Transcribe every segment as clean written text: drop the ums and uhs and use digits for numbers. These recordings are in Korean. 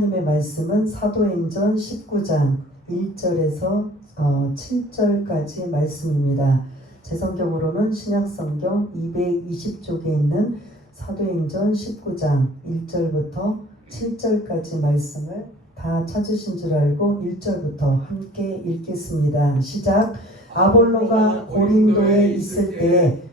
하나님의 말씀은 사도행전 19장 1절에서 7절까지 말씀입니다. 제 성경으로는 신약성경 220쪽에 있는 사도행전 19장 1절부터 7절까지 말씀을 다 찾으신 줄 알고 1절부터 함께 읽겠습니다. 시작. 아볼로가 고린도에 있을 때에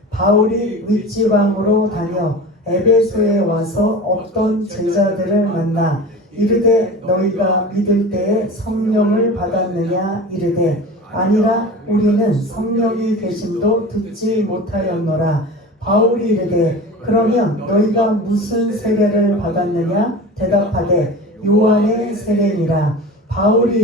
바울이 윗지방으로 다녀 에베소에 와서 어떤 제자들을 만나 이르되 너희가 믿을 때에 성령을 받았느냐 이르되 아니라 우리는 성령이 계심도 듣지 못하였노라. 바울이 이르되 그러면 너희가 무슨 세례를 받았느냐 대답하되 요한의 세례니라. 바울이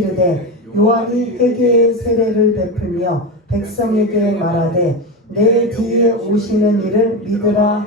이르되 요한이 회개의 세례를 베풀며 백성에게 말하되 내 뒤에 오시는 이를 믿으라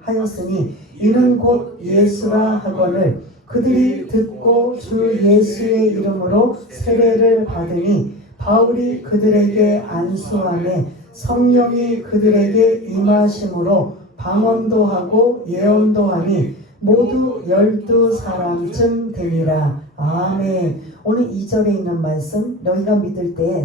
하였으니 이는 곧 예수라 하거늘 그들이 듣고 주 예수의 이름으로 세례를 받으니 바울이 그들에게 안수하매 성령이 그들에게 임하심으로 방언도 하고 예언도 하니 모두 12사람쯤 되니라. 아멘. 오늘 2절에 있는 말씀, 너희가 믿을 때에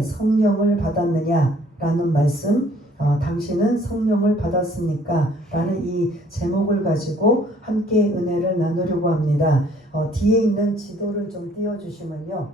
성령을 받았느냐 라는 말씀, 당신은 성령을 받았습니까? 라는 이 제목을 가지고 함께 은혜를 나누려고 합니다. 뒤에 있는 지도를 좀 띄워주시면요.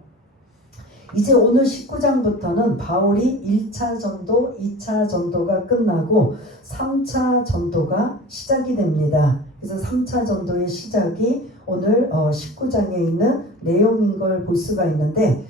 이제 오늘 19장부터는 바울이 1차 전도, 2차 전도가 끝나고 3차 전도가 시작이 됩니다. 그래서 3차 전도의 시작이 오늘 19장에 있는 내용인 걸 볼 수가 있는데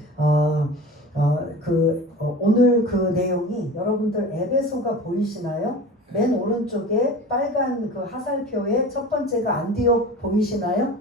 오늘 그 내용이 여러분들 에베소가 보이시나요? 맨 오른쪽에 빨간 그 하살표에 첫 번째가 안디옥 보이시나요?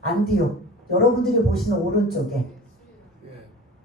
안디옥. 여러분들이 보시는 오른쪽에.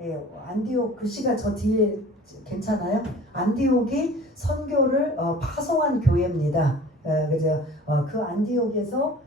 예, 안디옥 글씨가 저 뒤에 괜찮아요? 안디옥이 선교를 파송한 교회입니다. 그래서 그 안디옥에서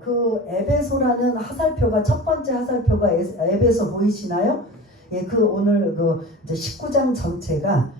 그 에베소라는 하살표가 첫 번째 하살표가 에베소 보이시나요? 예, 오늘 이제 19장 전체가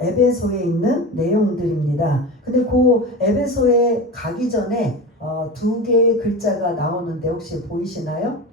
에베소에 있는 내용들입니다. 근데 그 에베소에 가기 전에 두 개의 글자가 나오는데 혹시 보이시나요?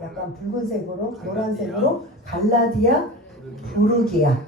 약간 붉은색으로 노란색으로 갈라디아, 부르기아.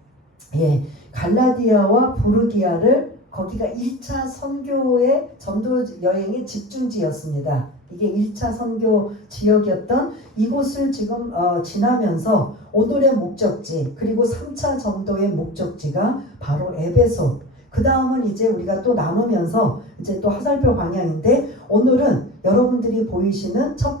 예, 갈라디아와 부르기아를 거기가 1차 선교의 전도 여행의 집중지였습니다. 이게 1차 선교 지역이었던 이곳을 지금 지나면서 오늘의 목적지 그리고 3차 전도의 목적지가 바로 에베소. 그 다음은 이제 우리가 또 나누면서 이제 또 하살표 방향인데 오늘은 여러분들이 보이시는 첫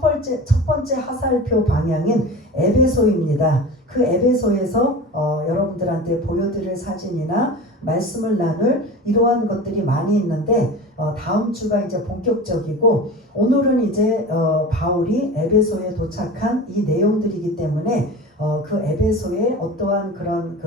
번째 하살표 방향인 에베소입니다. 그 에베소에서 여러분들한테 보여드릴 사진이나 말씀을 나눌 이러한 것들이 많이 있는데 다음 주가 이제 본격적이고 오늘은 이제 바울이 에베소에 도착한 이 내용들이기 때문에 그 에베소의 어떠한 그런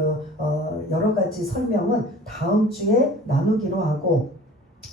여러 가지 설명은 다음 주에 나누기로 하고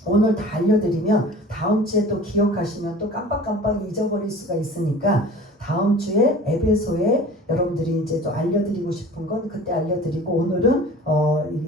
오늘 다 알려드리면 다음 주에 또 기억하시면 또 깜빡깜빡 잊어버릴 수가 있으니까 다음 주에 에베소에 여러분들이 이제 또 알려드리고 싶은 건 그때 알려드리고 오늘은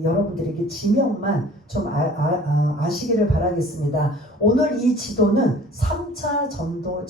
여러분들에게 지명만 좀 아시기를 바라겠습니다. 오늘 이 지도는 3차 전도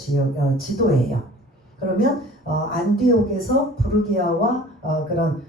지도예요. 그러면 안디옥에서 부르기아와 그런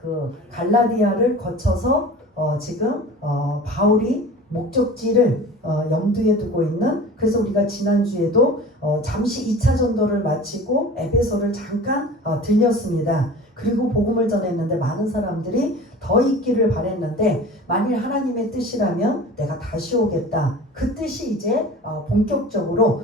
그 갈라디아를 거쳐서 지금 바울이 목적지를 염두에 두고 있는 그래서 우리가 지난주에도 잠시 2차 전도를 마치고 에베소를 잠깐 들렸습니다. 그리고 복음을 전했는데 많은 사람들이 더 있기를 바랬는데 만일 하나님의 뜻이라면 내가 다시 오겠다. 그 뜻이 이제 본격적으로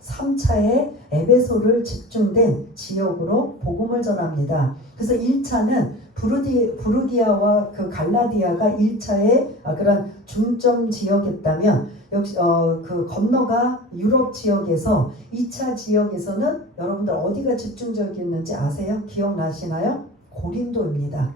3차의 에베소를 집중된 지역으로 복음을 전합니다. 그래서 1차는 부르기아와 그 갈라디아가 1차의 그런 중점 지역이었다면 역시 그 건너가 유럽 지역에서 2차 지역에서는 여러분들 어디가 집중적이었는지 아세요? 기억나시나요? 고린도입니다.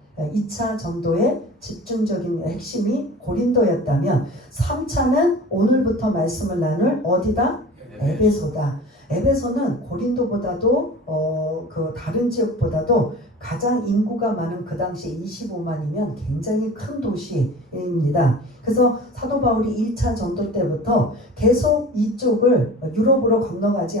2차 전도의 집중적인 핵심이 고린도였다면 3차는 오늘부터 말씀을 나눌 어디다? 에베소다. 에베소는 고린도보다도 그 다른 지역보다도 가장 인구가 많은 그 당시 25만이면 굉장히 큰 도시입니다. 그래서 사도 바울이 1차 전도 때부터 계속 이쪽을 유럽으로 건너가지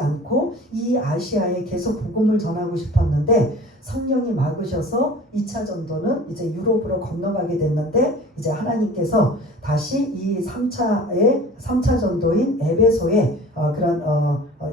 않고 이 아시아에 계속 복음을 전하고 싶었는데 성령이 막으셔서 2차 전도는 이제 유럽으로 건너가게 됐는데 이제 하나님께서 다시 이 3차 전도인 에베소에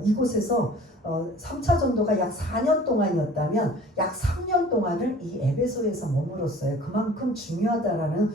이곳에서 3차 전도가 약 4년 동안이었다면 약 3년 동안을 이 에베소에서 머물었어요. 그만큼 중요하다라는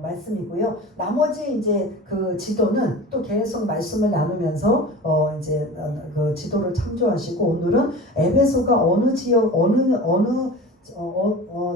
말씀이고요. 나머지 이제 그 지도는 또 계속 말씀을 나누면서 이제 그 지도를 참조하시고 오늘은 에베소가 어느 지역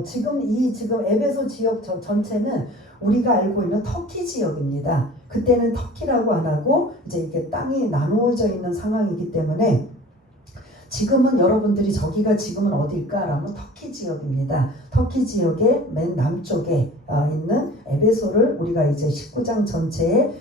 지금 에베소 지역 전체는 우리가 알고 있는 터키 지역입니다. 그때는 터키라고 안 하고 이제 이렇게 땅이 나누어져 있는 상황이기 때문에 지금은 여러분들이 저기가 지금은 어딜까라면 터키 지역입니다. 터키 지역의 맨 남쪽에 있는 에베소를 우리가 이제 19장 전체에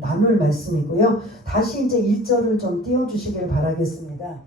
나눌 말씀이고요. 다시 이제 1절을 좀 띄워주시길 바라겠습니다.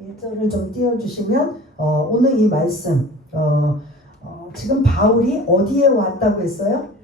1절을 좀 띄워주시면 오늘 이 말씀 지금 바울이 어디에 왔다고 했어요?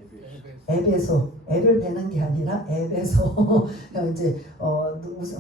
에베소. 애를 베는 게 아니라 에베소. 이제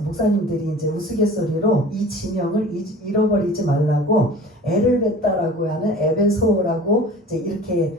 목사님들이 이제 우스갯소리로 이 지명을 잃어버리지 말라고 애를 뱉다라고 하는 에베소라고 이제 이렇게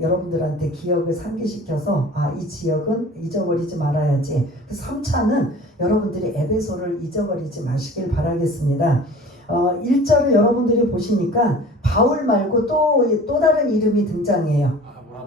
여러분들한테 기억을 상기시켜서 이 지역은 잊어버리지 말아야지. 그 3차는 여러분들이 에베소를 잊어버리지 마시길 바라겠습니다. 1절을 여러분들이 보시니까 바울 말고 또 다른 이름이 등장해요.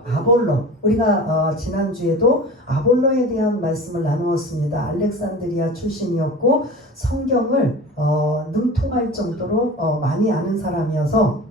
아볼로. 우리가 지난주에도 아볼로에 대한 말씀을 나누었습니다. 알렉산드리아 출신이었고 성경을 능통할 정도로 많이 아는 사람이어서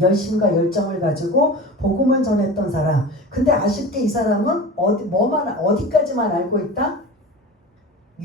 열심과 열정을 가지고 복음을 전했던 사람. 근데 아쉽게 이 사람은 어디까지만 알고 있다?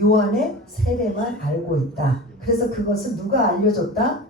요한의 세례만 알고 있다. 그래서 그것을 누가 알려줬다?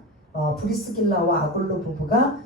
브리스길라와 아볼로 부부가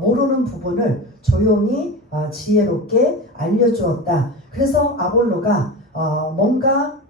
모르는 부분을 조용히 지혜롭게 알려주었다. 그래서 아볼로가 뭔가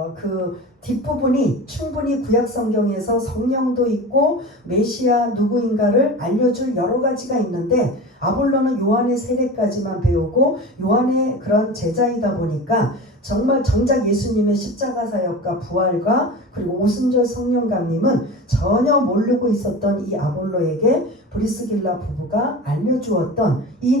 그 뒷부분이 충분히 구약성경에서 성령도 있고 메시아 누구인가를 알려줄 여러 가지가 있는데 아볼로는 요한의 세례까지만 배우고 요한의 그런 제자이다 보니까 정말 정작 예수님의 십자가 사역과 부활과 그리고 오순절 성령 강림은 전혀 모르고 있었던 이 아볼로에게 브리스길라 부부가 알려주었던 이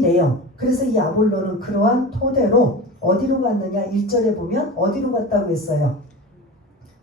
내용. 그래서 이 아볼로는 그러한 토대로 어디로 갔느냐 1절에 보면 어디로 갔다고 했어요?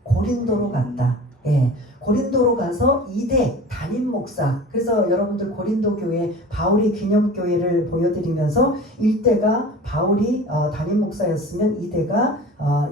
고린도로 갔다. 예, 고린도로 가서 2대 담임 목사. 그래서 여러분들 고린도 교회 바울의 기념교회를 보여드리면서 1대가 바울이 담임 목사였으면 2대가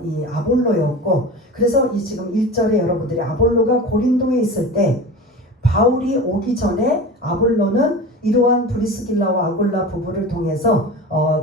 이 아볼로였고, 그래서 이 지금 1절에 여러분들이 아볼로가 고린도에 있을 때 바울이 오기 전에 아볼로는 이러한 브리스길라와 아굴라 부부를 통해서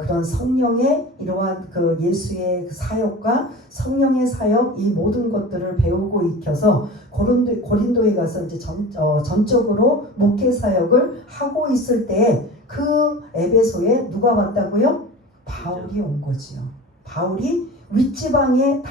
그런 성령의 이러한 그 예수의 그 사역과 성령의 사역 이 모든 것들을 배우고 익혀서 고린도에 가서 이제 전적으로 목회 사역을 하고 있을 때에 그 에베소에 누가 왔다고요? 바울이 온 거지요. 바울이 윗지방에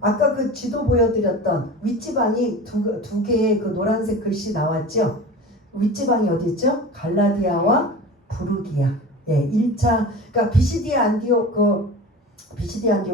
아까 그 지도 보여드렸던 윗지방이 두 개의 그 노란색 글씨 나왔죠. 윗지방이 어디 있죠? 갈라디아와 부르기아. 예, 1차 그러니까 비시디아 안디옥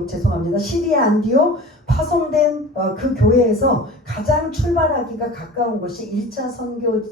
죄송합니다. 시리아 안디옥 파송된 그 교회에서 가장 출발하기가 가까운 곳이 1차 선교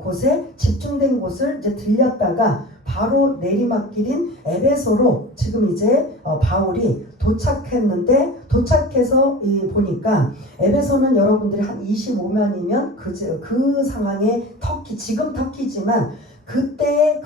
곳에 집중된 곳을 이제 들렸다가 바로 내리막길인 에베소로 지금 이제 바울이 도착했는데 도착해서 보니까 에베소는 여러분들이 한 25만이면 그 상황의 터키, 지금 터키지만 그때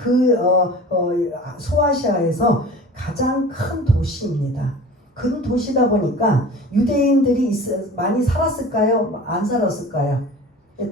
소아시아에서 가장 큰 도시입니다. 큰 도시다 보니까 유대인들이 많이 살았을까요? 안 살았을까요?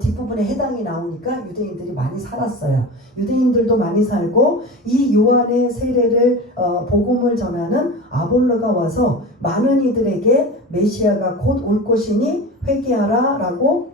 뒷부분에 해당이 나오니까 유대인들이 많이 살았어요. 유대인들도 많이 살고 이 요한의 세례를 복음을 전하는 아볼로가 와서 많은 이들에게 메시아가 곧 올 것이니 회개하라 라고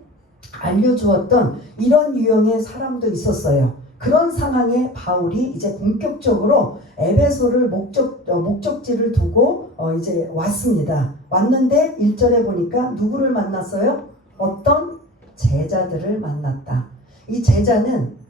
알려주었던 이런 유형의 사람도 있었어요. 그런 상황에 바울이 이제 본격적으로 에베소를 목적지를 두고 이제 왔습니다. 왔는데 1절에 보니까 누구를 만났어요? 어떤 제자들을 만났다. 이 제자는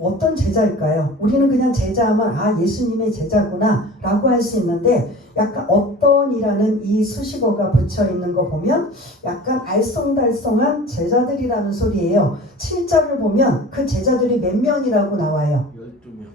어떤 제자일까요? 우리는 그냥 제자하면 아 예수님의 제자구나 라고 할 수 있는데 약간 어떤이라는 이 수식어가 붙여 있는 거 보면 약간 알쏭달쏭한 제자들이라는 소리예요. 7절을 보면 그 제자들이 몇 명이라고 나와요?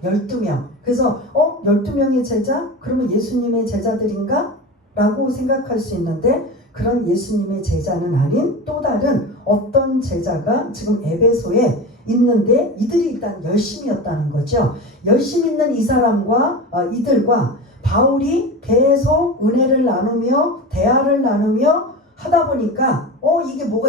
12명. 그래서 12명의 제자? 그러면 예수님의 제자들인가? 라고 생각할 수 있는데 그런 예수님의 제자는 아닌 또 다른 어떤 제자가 지금 에베소에 있는데 이들이 일단 열심이었다는 거죠. 열심 있는 이 사람과 이들과 바울이 계속 은혜를 나누며 대화를 나누며 하다 보니까 이게 뭐가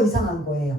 이상한 거예요.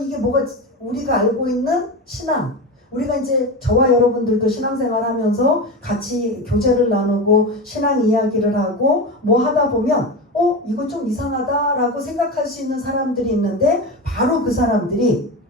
이게 뭐가 우리가 알고 있는 신앙, 우리가 이제 저와 여러분들도 신앙생활 하면서 같이 교제를 나누고 신앙 이야기를 하고 뭐 하다 보면 이거 좀 이상하다라고 생각할 수 있는 사람들이 있는데 바로 그 사람들이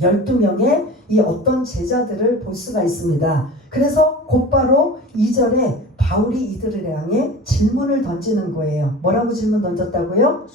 12명의 이 어떤 제자들을 볼 수가 있습니다. 그래서 곧바로 2절에 바울이 이들을 향해 질문을 던지는 거예요. 뭐라고 질문 던졌다고요?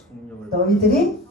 너희들이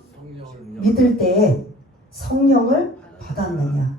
믿을 때에 성령을 받았느냐?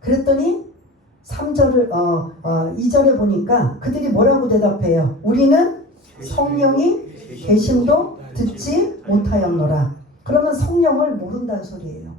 그랬더니 2절에 보니까 그들이 뭐라고 대답해요? 우리는 성령이 계심도 듣지 못하였노라. 그러면 성령을 모른다는 소리예요.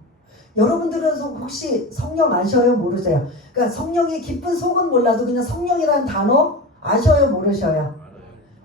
여러분들은 혹시 성령 아셔요? 모르세요? 그러니까 성령의 깊은 속은 몰라도 그냥 성령이라는 단어 아셔요? 모르셔요?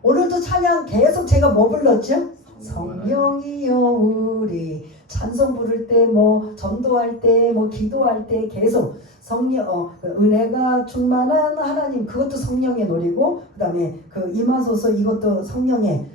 오늘도 찬양 계속 제가 뭐 불렀죠? 성령이여 우리 찬송 부를 때 전도할 때 기도할 때 계속 성령 은혜가 충만한 하나님 그것도 성령의 노래고 그 다음에 그 임하소서 이것도 성령의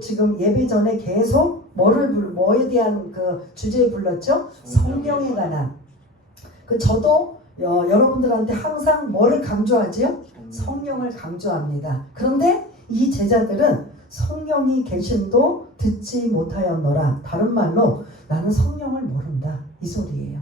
지금 예배 전에 계속 뭐에 대한 그 주제에 불렀죠? 성령에 관한. 저도 여러분들한테 항상 뭐를 강조하지요? 성령을 강조합니다. 그런데 이 제자들은 성령이 계심도 듣지 못하였노라. 다른 말로 나는 성령을 모른다. 이 소리예요.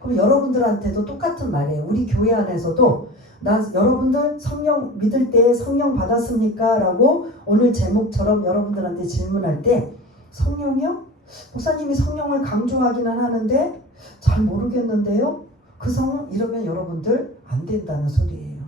그럼 여러분들한테도 똑같은 말이에요. 우리 교회 안에서도 여러분들 성령 믿을 때 성령 받았습니까? 라고 오늘 제목처럼 여러분들한테 질문할 때 성령이요? 목사님이 성령을 강조하기는 하는데 잘 모르겠는데요? 그 성령 이러면 여러분들 안 된다는 소리예요.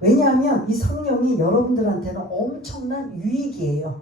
왜냐하면 이 성령이 여러분들한테는 엄청난 유익이에요.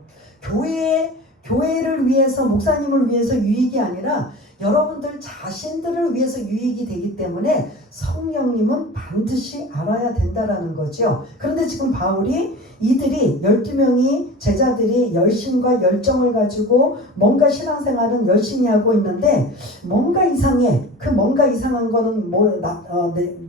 교회를 위해서 목사님을 위해서 유익이 아니라 여러분들 자신들을 위해서 유익이 되기 때문에 성령님은 반드시 알아야 된다라는 거죠. 그런데 지금 바울이 이들이 12명이 제자들이 열심과 열정을 가지고 뭔가 신앙생활은 열심히 하고 있는데 뭔가 이상해. 그 뭔가 이상한 거는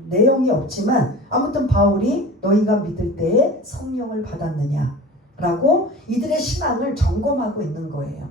내용이 없지만 아무튼 바울이 너희가 믿을 때에 성령을 받았느냐 라고 이들의 신앙을 점검하고 있는 거예요.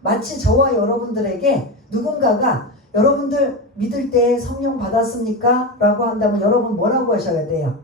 마치 저와 여러분들에게 누군가가 여러분들 믿을 때 성령 받았습니까? 라고 한다면 여러분 뭐라고 하셔야 돼요?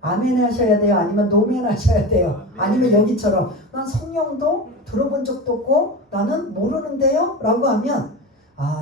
아멘 하셔야 돼요? 아니면 노멘 하셔야 돼요? 아니면 여기처럼 난 성령도 들어본 적도 없고 나는 모르는데요? 라고 하면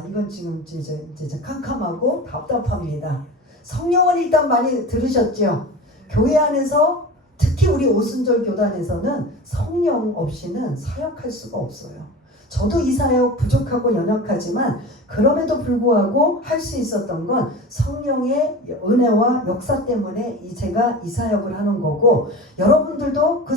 이건 지금 이제 캄캄하고 답답합니다. 성령은 일단 많이 들으셨죠? 교회 안에서 특히 우리 오순절 교단에서는 성령 없이는 사역할 수가 없어요. 저도 이 사역 부족하고 연약하지만 그럼에도 불구하고 할 수 있었던 건 성령의 은혜와 역사 때문에 제가 이 사역을 하는 거고 여러분들도 그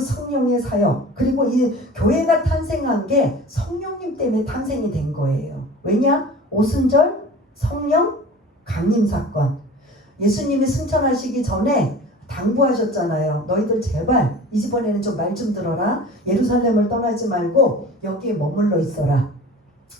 성령의 사역 그리고 이 교회가 탄생한 게 성령님 때문에 탄생이 된 거예요. 왜냐? 오순절 성령 강림 사건 예수님이 승천하시기 전에 당부하셨잖아요. 너희들 제발 이번에는 좀 말 좀 들어라. 예루살렘을 떠나지 말고 여기에 머물러 있어라.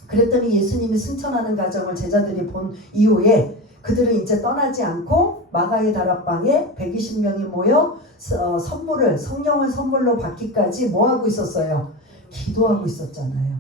그랬더니 예수님이 승천하는 과정을 제자들이 본 이후에 그들은 이제 떠나지 않고 마가의 다락방에 120명이 모여 성령을 선물로 받기까지 뭐하고 있었어요? 기도하고 있었잖아요.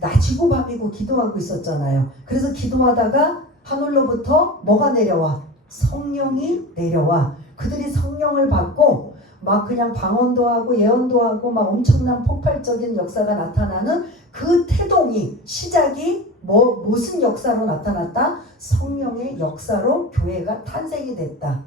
낮이고 밤이고 기도하고 있었잖아요. 그래서 기도하다가 하늘로부터 뭐가 내려와? 성령이 내려와. 그들이 성령을 받고 막 그냥 방언도 하고 예언도 하고 막 엄청난 폭발적인 역사가 나타나는 그 태동이 시작이 무슨 역사로 나타났다? 성령의 역사로 교회가 탄생이 됐다.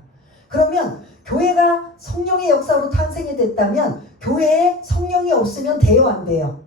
그러면 교회가 성령의 역사로 탄생이 됐다면 교회에 성령이 없으면 돼요, 안 돼요?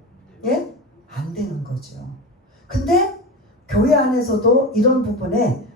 예? 안 되는 거죠. 근데 교회 안에서도 이런 부분에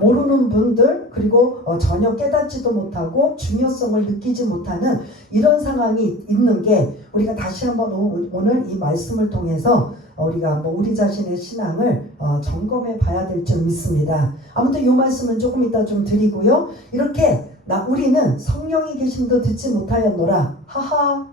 모르는 분들, 그리고 전혀 깨닫지도 못하고 중요성을 느끼지 못하는 이런 상황이 있는 게, 우리가 다시 한번 오늘 이 말씀을 통해서 우리가 우리 자신의 신앙을 점검해 봐야 될 줄 믿습니다. 아무튼 이 말씀은 조금 이따 좀 드리고요. 이렇게 우리는 성령이 계심도 듣지 못하였노라. 하하,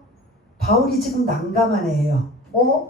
바울이 지금 난감한 애예요.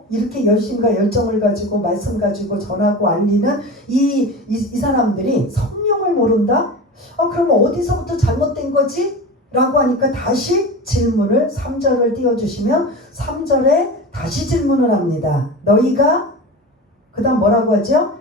이렇게 열심과 열정을 가지고 말씀 가지고 전하고 알리는 이 사람들이 성령을 모른다? 그러면 어디서부터 잘못된 거지? 라고 하니까 다시 질문을 3절을 띄워주시면 3절에 다시 질문을 합니다. 너희가 그 다음 뭐라고 하죠?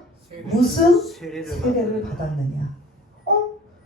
무슨 세례를 받았느냐?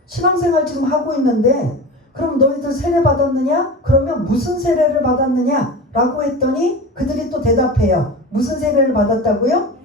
신앙생활 지금 하고 있는데 그럼 너희들 세례 받았느냐? 그러면 무슨 세례를 받았느냐? 라고 했더니 그들이 또 대답해요. 무슨 세례를 받았다고요?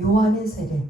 요한의 세례.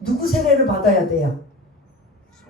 누구 세례를 받아야 돼요?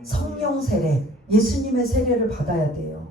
성령 세례. 예수님의 세례를 받아야 돼요.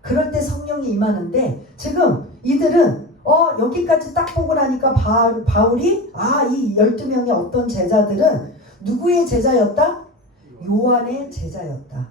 그럴 때 성령이 임하는데 지금 이들은 여기까지 딱 보고 나니까 바울이 이 12명의 어떤 제자들은 누구의 제자였다? 요한의 제자였다.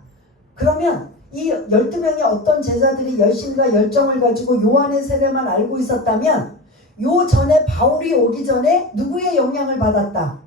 그러면 이 12명의 어떤 제자들이 열심과 열정을 가지고 요한의 세례만 알고 있었다면 요 전에 바울이 오기 전에 누구의 영향을 받았다?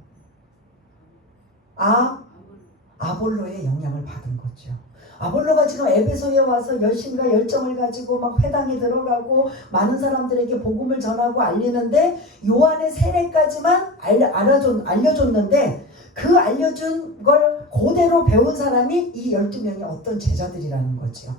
아볼로의 영향을 받은 거죠. 아볼로가 지금 에베소에 와서 열심과 열정을 가지고 막 회당에 들어가고 많은 사람들에게 복음을 전하고 알리는데 요한의 세례까지만 알려줬는데 그 알려준 걸 그대로 배운 사람이 이 12명의 어떤 제자들이라는 거죠.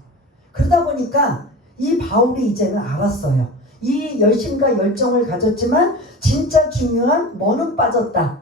그러다 보니까 이 바울이 이제는 알았어요. 이 열심과 열정을 가졌지만 진짜 중요한 뭐는 빠졌다?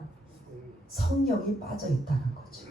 성령이 빠져 있다는 거죠.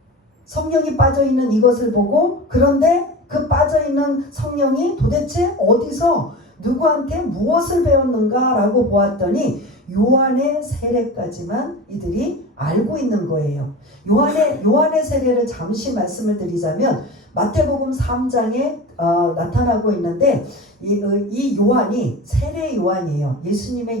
성령이 빠져 있는 이것을 보고, 그런데 그 빠져 있는 성령이 도대체 어디서 누구한테 무엇을 배웠는가라고 보았더니 요한의 세례까지만 이들이 알고 있는 거예요. 요한의 세례를 잠시 말씀을 드리자면 마태복음 3장에 나타나고 있는데 이 요한이 세례 요한이에요. 예수님의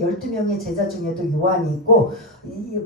12명의 제자 중에도 요한이 있고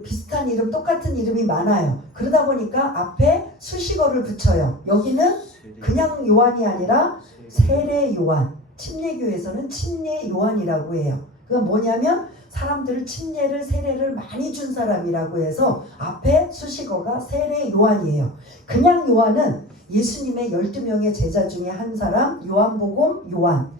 비슷한 이름, 똑같은 이름이 많아요. 그러다 보니까 앞에 수식어를 붙여요. 여기는 그냥 요한이 아니라 세례 요한. 침례교에서는 침례 요한이라고 해요. 그건 뭐냐면 사람들을 침례를 세례를 많이 준 사람이라고 해서 앞에 수식어가 세례 요한이에요. 그냥 요한은 예수님의 12명의 제자 중에 한 사람, 요한복음 요한,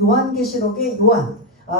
요한계시록의 요한,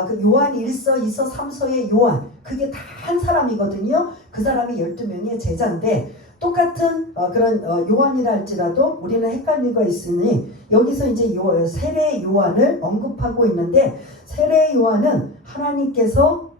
그 요한 1서, 2서, 3서의 요한, 그게 다 한 사람이거든요. 그 사람이 12명의 제자인데 똑같은 그런 요한이라 할지라도 우리는 헷갈리가 있으니 여기서 이제 세례 요한을 언급하고 있는데, 세례 요한은 하나님께서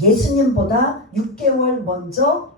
예수님보다 6개월 먼저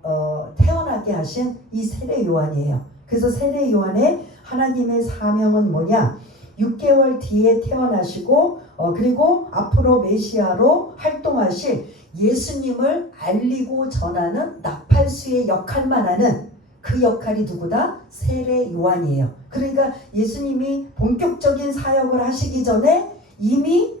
태어나게 하신 이 세례 요한이에요. 그래서 세례 요한의 하나님의 사명은 뭐냐? 6개월 뒤에 태어나시고 그리고 앞으로 메시아로 활동하실 예수님을 알리고 전하는 나팔수의 역할만 하는 그 역할이 누구다? 세례 요한이에요. 그러니까 예수님이 본격적인 사역을 하시기 전에 이미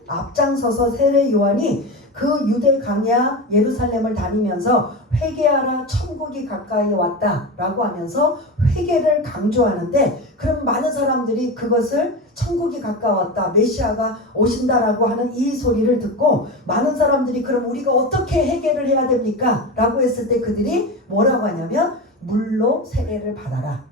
앞장서서 세례 요한이 그 유대 강야 예루살렘을 다니면서 회개하라, 천국이 가까이 왔다 라고 하면서 회개를 강조하는데, 그럼 많은 사람들이 그것을 천국이 가까웠다, 메시아가 오신다라고 하는 이 소리를 듣고 많은 사람들이 그럼 우리가 어떻게 회개를 해야 됩니까? 라고 했을 때 그들이 뭐라고 하냐면 물로 세례를 받아라.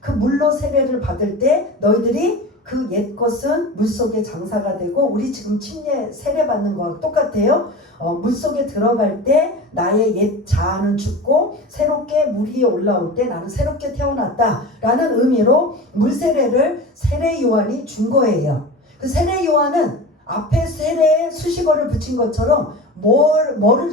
그 물로 세례를 받을 때 너희들이 그 옛것은 물속에 장사가 되고, 우리 지금 침례 세례 받는 거와 똑같아요. 물속에 들어갈 때 나의 옛 자아는 죽고 새롭게 물 위에 올라올 때 나는 새롭게 태어났다 라는 의미로 물세례를 세례 요한이 준 거예요. 그 세례 요한은 앞에 세례에 수식어를 붙인 것처럼 뭐를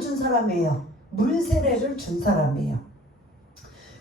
준 사람이에요? 물세례를 준 사람이에요.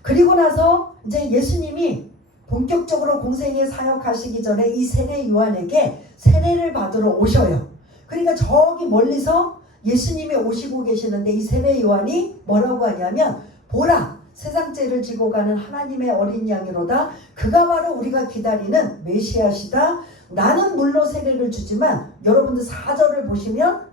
그리고 나서 이제 예수님이 본격적으로 공생에 사역하시기 전에 이 세례 요한에게 세례를 받으러 오셔요. 그러니까 저기 멀리서 예수님이 오시고 계시는데 이 세례 요한이 뭐라고 하냐면 보라 세상 죄를 지고 가는 하나님의 어린 양이로다. 그가 바로 우리가 기다리는 메시아시다. 나는 물로 세례를 주지만 여러분들 4절을 보시면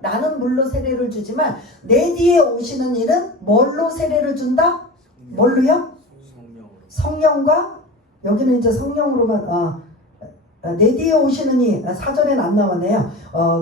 나는 물로 세례를 주지만 내 뒤에 오시는 이는 뭘로 세례를 준다? 뭘로요? 성령과 여기는 이제 성령으로만 내 뒤에 오시는 이 4절에는 안 나왔네요.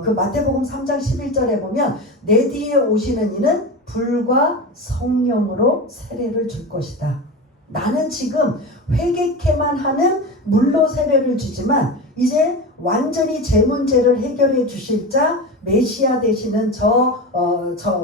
그 마태복음 3장 11절에 보면 내 뒤에 오시는 이는 불과 성령으로 세례를 줄 것이다. 나는 지금 회개케만 하는 물로 세례를 주지만 이제 완전히 제 문제를 해결해 주실 자 메시아 되시는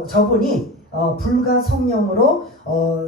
저분이 불과 성령으로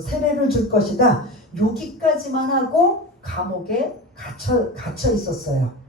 세례를 줄 것이다. 여기까지만 하고 감옥에 갇혀 있었어요.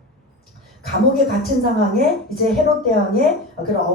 감옥에 갇힌 상황에 이제 헤롯 대왕의 그런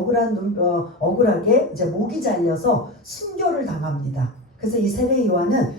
억울하게 이제 목이 잘려서 순교를 당합니다. 그래서 이 세례 요한은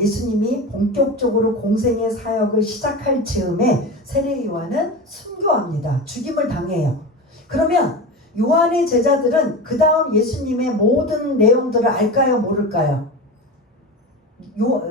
예수님이 본격적으로 공생의 사역을 시작할 즈음에 세례 요한은 순교합니다. 죽임을 당해요. 그러면 요한의 제자들은 그 다음 예수님의 모든 내용들을 알까요? 모를까요?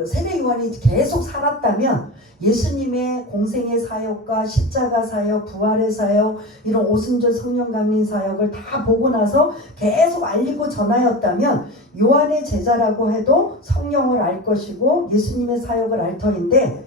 세례 요한이 계속 살았다면 예수님의 공생의 사역과 십자가 사역, 부활의 사역, 이런 오순절 성령 강림 사역을 다 보고 나서 계속 알리고 전하였다면 요한의 제자라고 해도 성령을 알 것이고 예수님의 사역을 알 터인데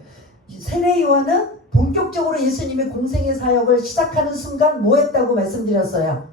세례 요한은 본격적으로 예수님의 공생의 사역을 시작하는 순간 뭐 했다고 말씀드렸어요?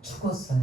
죽었어요.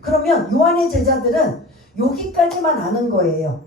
그러면 요한의 제자들은 여기까지만 아는 거예요.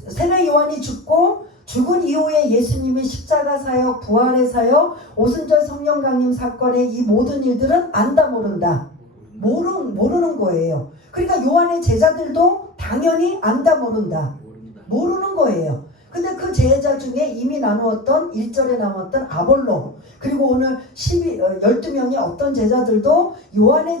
세례 요한이 죽은 이후에 예수님의 십자가 사역, 부활의 사역, 오순절 성령 강림 사건의 이 모든 일들은 안다 모른다? 모르는 거예요. 그러니까 요한의 제자들도 당연히 안다 모른다? 모르는 거예요. 근데 그 제자 중에 이미 나누었던 1절에 나왔던 아볼로 그리고 오늘 12명의 어떤 제자들도 요한의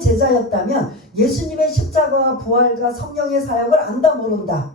제자였다면 예수님의 십자가와 부활과 성령의 사역을 안다 모른다?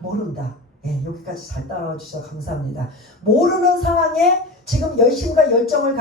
모른다. 예, 여기까지 잘 따라와 주셔서 감사합니다. 모르는 상황에 지금 열심과 열정을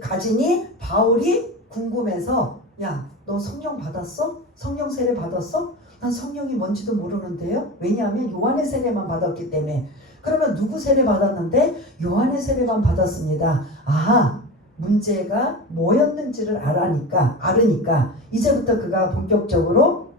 가지니 바울이 궁금해서 야, 너 성령 받았어? 성령 세례 받았어? 난 성령이 뭔지도 모르는데요. 왜냐하면 요한의 세례만 받았기 때문에. 그러면 누구 세례 받았는데? 요한의 세례만 받았습니다. 아, 문제가 뭐였는지를 알으니까 이제부터 그가 본격적으로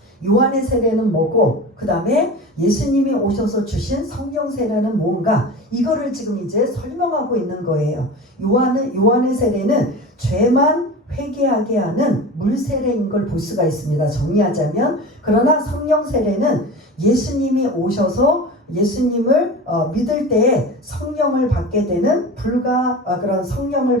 요한의 세례는 뭐고 그 다음에 예수님이 오셔서 주신 성령 세례는 뭔가 이거를 지금 이제 설명하고 있는 거예요. 요한의 세례는 죄만 회개하게 하는 물 세례인 걸 볼 수가 있습니다. 정리하자면 그러나 성령 세례는 예수님이 오셔서 예수님을 믿을 때에 성령을 받게 되는 그런 성령을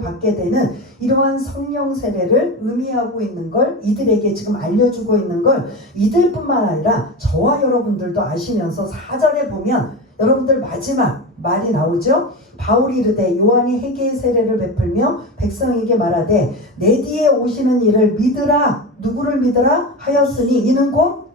받게 되는 이러한 성령 세례를 의미하고 있는 걸 이들에게 지금 알려주고 있는 걸 이들뿐만 아니라 저와 여러분들도 아시면서 4절에 보면 여러분들 마지막 말이 나오죠. 바울이 이르되 요한이 회개의 세례를 베풀며 백성에게 말하되 내 뒤에 오시는 이를 믿으라. 누구를 믿으라 하였으니 이는 곧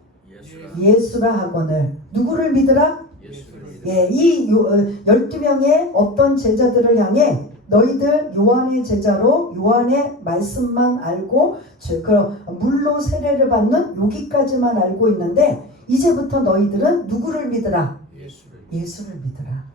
예수라 하거늘. 누구를 믿으라? 예, 이 12명의 어떤 제자들을 향해 너희들 요한의 제자로 요한의 말씀만 알고 물로 세례를 받는 여기까지만 알고 있는데 이제부터 너희들은 누구를 믿으라? 예수를 믿으라.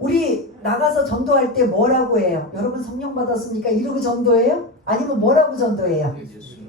우리 나가서 전도할 때 뭐라고 해요? 여러분 성령 받았습니까? 이러고 전도해요? 아니면 뭐라고 전도해요?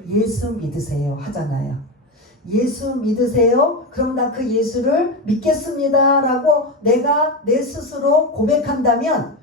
예수 믿으세요 하잖아요. 예수 믿으세요? 그럼 나 그 예수를 믿겠습니다 라고 내가 내 스스로 고백한다면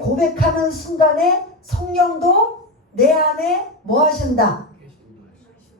고백하는 순간에 성령도 내 안에 뭐 하신다?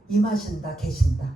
임하신다, 계신다.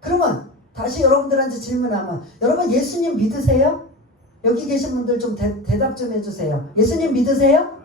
그러면 다시 여러분들한테 질문하면 여러분 예수님 믿으세요? 여기 계신 분들 좀 대답 좀 해주세요. 예수님 믿으세요?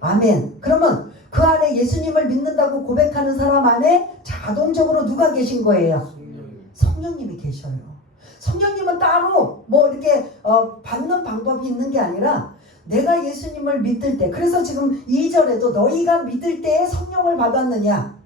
아멘. 그러면 그 안에 예수님을 믿는다고 고백하는 사람 안에 자동적으로 누가 계신 거예요? 성령님이 계셔요. 성령님은 따로 뭐 이렇게 받는 방법이 있는 게 아니라 내가 예수님을 믿을 때, 그래서 지금 2절에도 너희가 믿을 때에 성령을 받았느냐,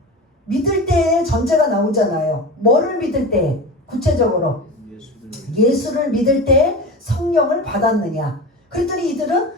믿을 때에 전제가 나오잖아요. 뭐를 믿을 때? 구체적으로 예수를 믿을 때에 성령을 받았느냐. 그랬더니 이들은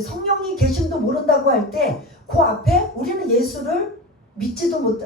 성령이 계심도 모른다고 할 때 그 앞에 우리는 예수를 믿지도 못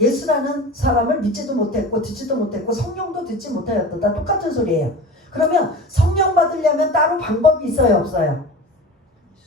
예수라는 사람을 믿지도 못했고 듣지도 못했고 성령도 듣지 못하였다. 똑같은 소리예요. 그러면 성령 받으려면 따로 방법이 있어요, 없어요?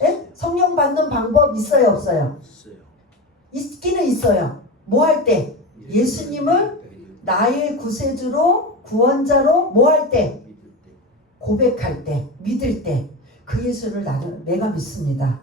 예? 성령 받는 방법 있어요, 없어요? 있기는 있어요. 뭐 할 때? 예수님을 나의 구세주로 구원자로 뭐 할 때? 고백할 때, 믿을 때 그 예수를 내가 믿습니다.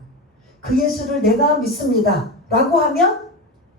그 예수를 내가 믿습니다. 라고 하면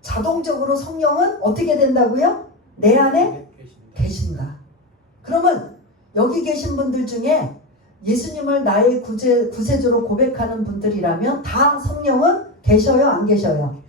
자동적으로 성령은 어떻게 된다고요? 내 안에 계신다. 그러면 여기 계신 분들 중에 예수님을 나의 구세주로 고백하는 분들이라면 다 성령은 계셔요? 안 계셔요?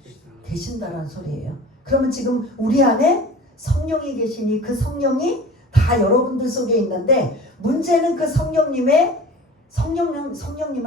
계신다라는 소리예요. 그러면 지금 우리 안에 성령이 계시니 그 성령이 다 여러분들 속에 있는데 문제는 그 성령님은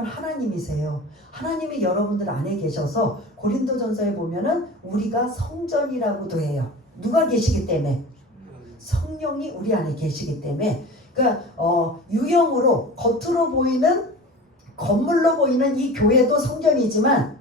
하나님이세요. 하나님이 여러분들 안에 계셔서 고린도전서에 보면은 우리가 성전이라고도 해요. 누가 계시기 때문에? 성령이 우리 안에 계시기 때문에 그러니까 유형으로 겉으로 보이는 건물로 보이는 이 교회도 성전이지만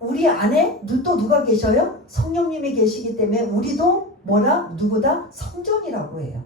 우리 안에 또 누가 계셔요? 성령님이 계시기 때문에 우리도 누구다? 성전이라고 해요.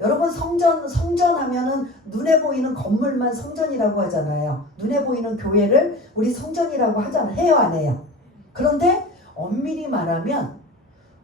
여러분 성전 하면은 눈에 보이는 건물만 성전이라고 하잖아요. 눈에 보이는 교회를 우리 성전이라고 하잖아요. 해요, 안 해요? 그런데 엄밀히 말하면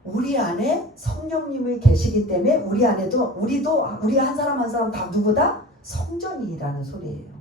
우리 안에 성령님이 계시기 때문에 우리 안에도 우리 한 사람 한 사람 다 누구다? 성전이라는 소리예요.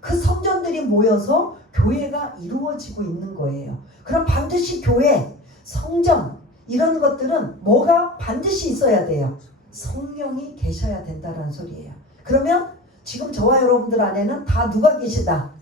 그 성전들이 모여서 교회가 이루어지고 있는 거예요. 그럼 반드시 교회, 성전 이런 것들은 뭐가 반드시 있어야 돼요? 성령이 계셔야 된다는 소리예요. 그러면 지금 저와 여러분들 안에는 다 누가 계시다?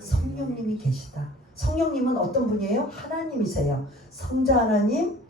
성령님이 계시다. 성령님은 어떤 분이에요? 하나님이세요. 성자 하나님,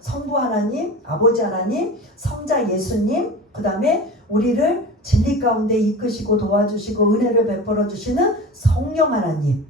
성부 하나님, 아버지 하나님, 성자 예수님, 그 다음에 우리를 진리 가운데 이끄시고 도와주시고 은혜를 베풀어 주시는 성령 하나님.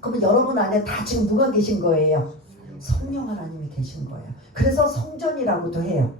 그러면 여러분 안에 다 지금 누가 계신 거예요? 성령 하나님이 계신 거예요. 그래서 성전이라고도 해요.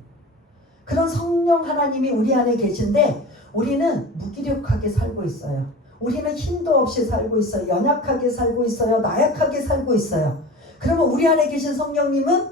그런 성령 하나님이 우리 안에 계신데 우리는 무기력하게 살고 있어요. 우리는 힘도 없이 살고 있어요. 연약하게 살고 있어요. 나약하게 살고 있어요. 그러면 우리 안에 계신 성령님은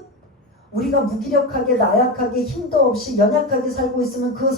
우리가 무기력하게 나약하게 힘도 없이 연약하게 살고 있으면 그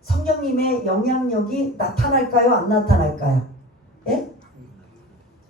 성령님의 영향력이 나타날까요? 안 나타날까요? 예?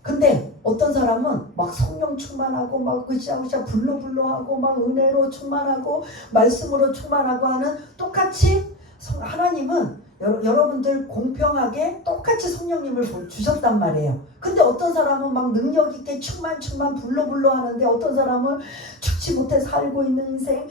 근데 어떤 사람은 막 성령 충만하고 막 으쌰으쌰 불로불로하고 막 은혜로 충만하고 말씀으로 충만하고 하는 똑같이 하나님은 여러분들 공평하게 똑같이 성령님을 주셨단 말이에요. 근데 어떤 사람은 막 능력 있게 충만 불로불로 하는데 어떤 사람은 죽지 못해 살고 있는 인생,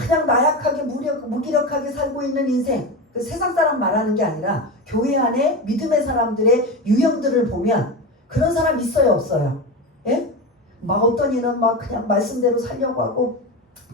그냥 나약하게 무기력하게 살고 있는 인생. 그 세상 사람 말하는 게 아니라 교회 안에 믿음의 사람들의 유형들을 보면 그런 사람 있어요, 없어요? 예? 막 어떤 이는 막 그냥 말씀대로 살려고 하고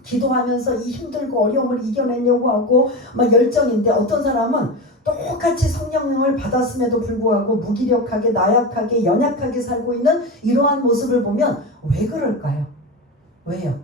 기도하면서 이 힘들고 어려움을 이겨내려고 하고 막 열정인데 어떤 사람은 똑같이 성령을 받았음에도 불구하고 무기력하게 나약하게 연약하게 살고 있는 이러한 모습을 보면 왜 그럴까요? 왜요?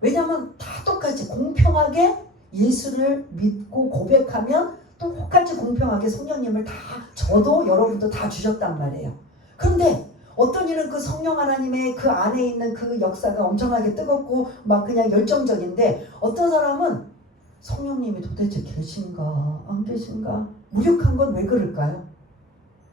왜냐하면 다 똑같이 공평하게 예수를 믿고 고백하면 똑같이 공평하게 성령님을 다 저도 여러분도 다 주셨단 말이에요. 그런데 어떤 이는 그 성령 하나님의 그 안에 있는 그 역사가 엄청나게 뜨겁고 막 그냥 열정적인데 어떤 사람은 성령님이 도대체 계신가 안 계신가 무력한 건 왜 그럴까요?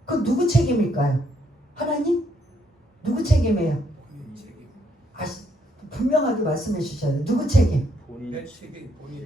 그 누구 책임일까요? 하나님? 누구 책임이에요? 분명하게 말씀해 주셔야 돼요. 누구 책임?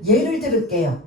예를 들을게요.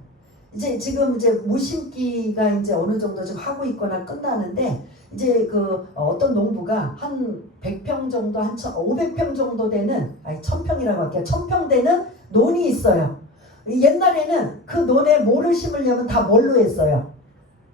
지금 모심기가 이제 어느 정도 좀 하고 있거나 끝나는데 이제 그 어떤 농부가 한 100평 정도 한 500평 정도 되는 1000평이라고 할게요. 1000평 되는 논이 있어요. 옛날에는 그 논에 뭐를 심으려면 다 뭘로 했어요?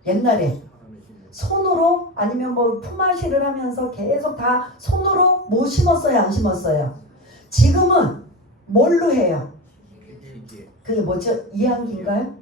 옛날에 손으로 아니면 뭐 품앗이를 하면서 계속 다 손으로 뭐 심었어요? 안 심었어요? 지금은 뭘로 해요? 그게 뭐죠? 이항기인가요?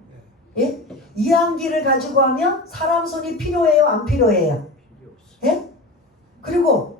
예? 이항기를 가지고 하면 사람 손이 필요해요? 안 필요해요? 예? 그리고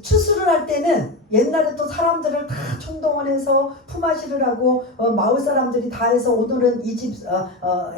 추수를 할 때는 옛날에 또 사람들을 다 총동원해서 품앗이를 하고 마을 사람들이 다 해서 오늘은 이 집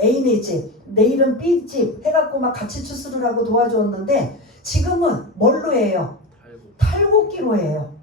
A네 집 내일은 B 집 해갖고 막 같이 추수를 하고 도와주었는데 지금은 뭘로 해요? 탈곡기로 해요.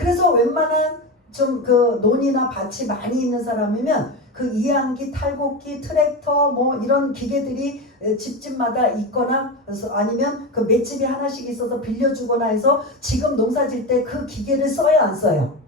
그래서 웬만한 좀 그 논이나 밭이 많이 있는 사람이면 그 이항기, 탈곡기, 트랙터 뭐 이런 기계들이 집집마다 있거나 아니면 그 맷집이 하나씩 있어서 빌려주거나 해서 지금 농사 질 때 그 기계를 써요, 안 써요?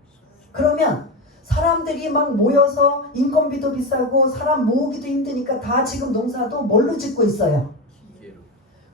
그러면 사람들이 막 모여서 인건비도 비싸고 사람 모으기도 힘드니까 다 지금 농사도 뭘로 짓고 있어요?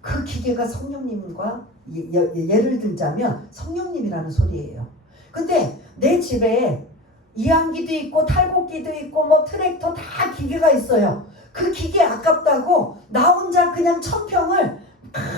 그 기계가 성령님과 예를 들자면 성령님이라는 소리예요. 근데 내 집에 이항기도 있고 탈곡기도 있고 뭐 트랙터 다 기계가 있어요. 그 기계 아깝다고 나 혼자 그냥 1000평을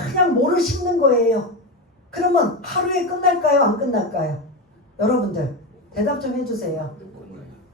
그냥 모를 심는 거예요. 그러면 하루에 끝날까요? 안 끝날까요? 여러분들 대답 좀 해주세요.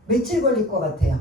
며칠 걸릴 것 같아요?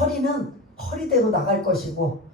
허리는 허리대로 나갈 것이고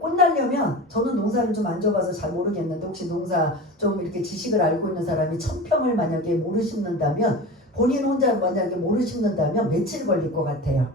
끝나려면 저는 농사를 좀 안 줘봐서 잘 모르겠는데 혹시 농사 좀 이렇게 지식을 알고 있는 사람이 1000평을 만약에 모를 심는다면 본인 혼자 만약에 모를 심는다면 며칠 걸릴 것 같아요?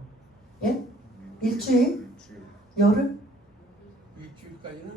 예? 일주일? 열흘? 일주일까지는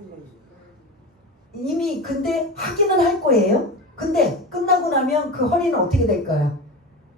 이미 근데 하기는 할 거예요. 근데 끝나고 나면 그 허리는 어떻게 될까요?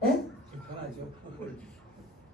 예? 편하죠.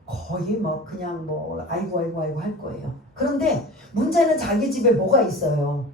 거의 뭐 그냥 뭐 아이고 할 거예요. 그런데 문제는 자기 집에 뭐가 있어요?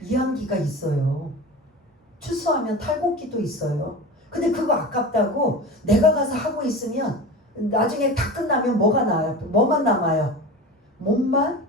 이항기가 있어요. 추수하면 탈곡기도 있어요. 근데 그거 아깝다고 내가 가서 하고 있으면 나중에 다 끝나면 뭐가 나요? 뭐만 남아요? 몸만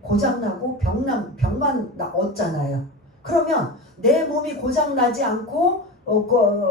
고장나고 병만 얻잖아요. 그러면 내 몸이 고장나지 않고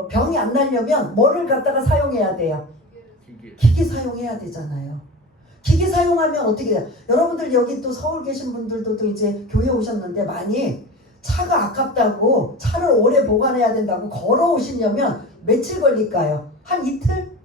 병이 안 나려면 뭐를 갖다가 사용해야 돼요? 기계 사용해야 되잖아요. 기계 사용하면 어떻게 돼요? 여러분들 여기 또 서울 계신 분들도 또 이제 교회 오셨는데 많이 차가 아깝다고 차를 오래 보관해야 된다고 걸어오시려면 며칠 걸릴까요? 한 이틀?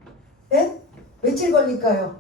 예? 며칠 걸릴까요?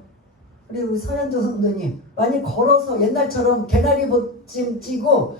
우리 서현조 성도님 많이 걸어서 옛날처럼 개나리 보찜 찌고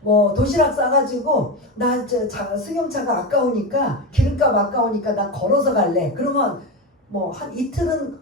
뭐 도시락 싸가지고 나 승용차가 아까우니까 기름값 아까우니까 나 걸어서 갈래. 그러면 뭐 한 이틀은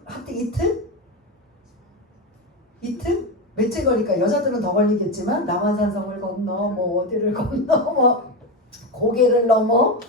이틀? 며칠 걸릴까? 여자들은 더 걸리겠지만 남한산성을 건너 뭐 어디를 건너 뭐 고개를 넘어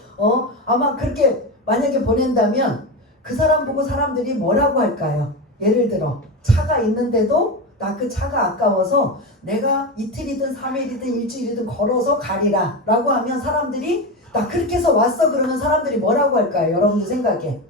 아마 그렇게 만약에 보낸다면 그 사람 보고 사람들이 뭐라고 할까요? 예를 들어 차가 있는데도 나 그 차가 아까워서 내가 이틀이든 3일이든 일주일이든 걸어서 가리라 라고 하면 사람들이 나 그렇게 해서 왔어 그러면 사람들이 뭐라고 할까요? 여러분들 생각에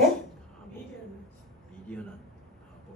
예?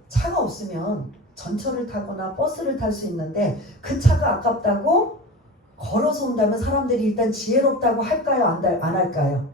차가 없으면 전철을 타거나 버스를 탈 수 있는데 그 차가 아깝다고 걸어서 온다면 사람들이 일단 지혜롭다고 할까요? 안 할까요?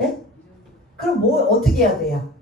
예? 그럼 뭐 어떻게 해야 돼요?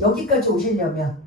여기까지 오시려면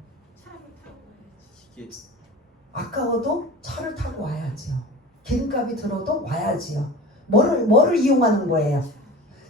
아까워도 차를 타고 와야지요. 기름값이 들어도 와야지요. 뭐를 이용하는 거예요?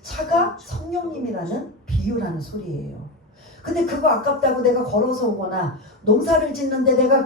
차가 성령님이라는 비유라는 소리예요. 근데 그거 아깝다고 내가 걸어서 오거나 농사를 짓는데 내가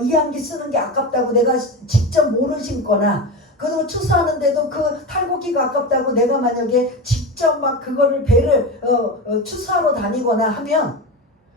이항기 쓰는 게 아깝다고 내가 직접 모를 심거나 그리고 추수하는데도 그 탈곡기가 아깝다고 내가 만약에 직접 막 그거를 배를 추수하러 다니거나 하면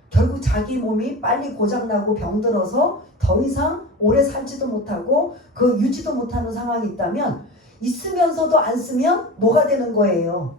결국 자기 몸이 빨리 고장나고 병들어서 더 이상 오래 살지도 못하고 그 유지도 못하는 상황이 있다면 있으면서도 안 쓰면 뭐가 되는 거예요?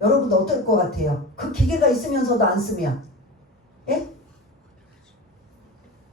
여러분도 어떨 것 같아요? 그 기계가 있으면서도 안 쓰면 예?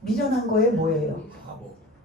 미련한 거에 뭐예요?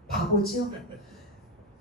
바보죠?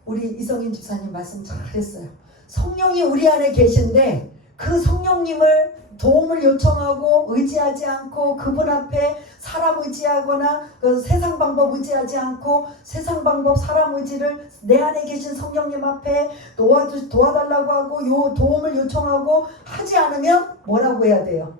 우리 이성인 집사님 말씀 잘했어요. 성령이 우리 안에 계신데 그 성령님을 도움을 요청하고 의지하지 않고 그분 앞에 사람 의지하거나 그 세상 방법 의지하지 않고 세상 방법 사람 의지를 내 안에 계신 성령님 앞에 도와달라고 하고 도움을 요청하고 하지 않으면 뭐라고 해야 돼요?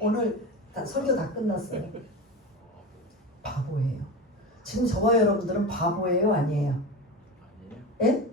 오늘 설교 다 끝났어요. 바보예요. 지금 저와 여러분들은 바보예요? 아니에요? 예?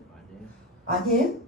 아니에요?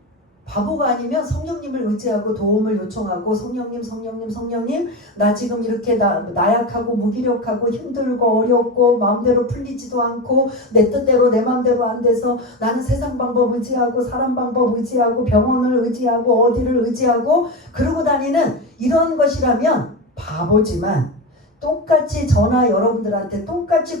바보가 아니면 성령님을 의지하고 도움을 요청하고 성령님 나 지금 이렇게 나약하고 무기력하고 힘들고 어렵고 마음대로 풀리지도 않고 내 뜻대로 내 마음대로 안 돼서 나는 세상 방법 의지하고 사람 방법 의지하고 병원을 의지하고 어디를 의지하고 그러고 다니는 이런 것이라면 바보지만 똑같이 저나 여러분들한테 똑같이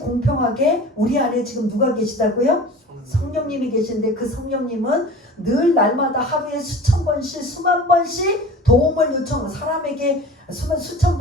공평하게 우리 안에 지금 누가 계시다고요? 성령님이 계신데 그 성령님은 늘 날마다 하루에 수천 번씩 수만 번씩 도움을 요청, 사람에게 수천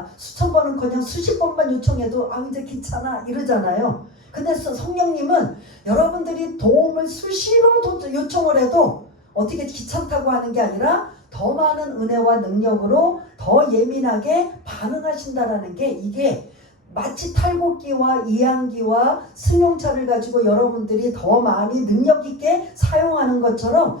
번은커녕 수십 번만 요청해도 아 이제 귀찮아 이러잖아요. 근데 성령님은 여러분들이 도움을 수시로 요청을 해도 어떻게 귀찮다고 하는 게 아니라 더 많은 은혜와 능력으로 더 예민하게 반응하신다라는 게, 이게 마치 탈곡기와 이항기와 승용차를 가지고 여러분들이 더 많이 능력 있게 사용하는 것처럼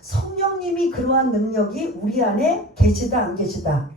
성령님이 그러한 능력이 우리 안에 계시다 안 계시다?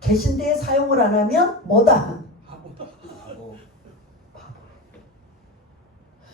계신데 사용을 안 하면 뭐다?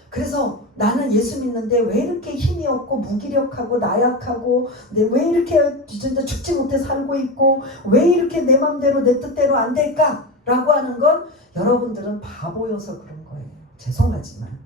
그래서 나는 예수 믿는데 왜 이렇게 힘이 없고 무기력하고 나약하고 왜 이렇게 진짜 죽지 못해 살고 있고 왜 이렇게 내 맘대로 내 뜻대로 안 될까? 라고 하는 건 여러분들은 바보여서 그런 거예요. 죄송하지만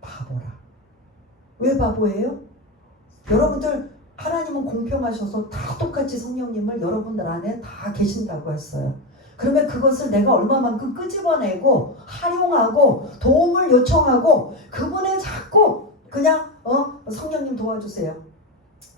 바보라. 왜 바보예요? 여러분들 하나님은 공평하셔서 다 똑같이 성령님을 여러분들 안에 다 계신다고 했어요. 그러면 그것을 내가 얼마만큼 끄집어내고 활용하고 도움을 요청하고 그분의 자꾸 그냥 성령님 도와주세요.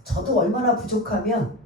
저도 얼마나 부족하면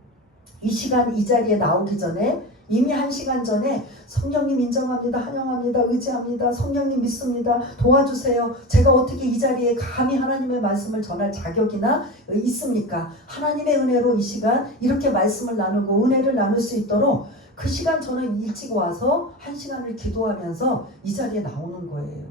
이 시간 이 자리에 나오기 전에 이미 1시간 전에 성령님 인정합니다. 환영합니다. 의지합니다. 성령님 믿습니다. 도와주세요. 제가 어떻게 이 자리에 감히 하나님의 말씀을 전할 자격이나 있습니까? 하나님의 은혜로 이 시간 이렇게 말씀을 나누고 은혜를 나눌 수 있도록 그 시간 저는 일찍 와서 1시간을 기도하면서 이 자리에 나오는 거예요.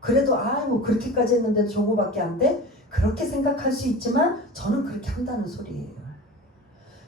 그래도 뭐 그렇게까지 했는데 저거밖에 안 돼? 그렇게 생각할 수 있지만 저는 그렇게 한다는 소리예요.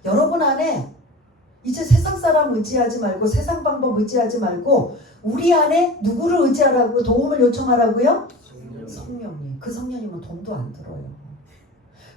여러분 안에 이제 세상 사람 의지하지 말고 세상 방법 의지하지 말고 우리 안에 누구를 의지하라고 도움을 요청하라고요? 성령님. 그 성령님은 돈도 안 들어요.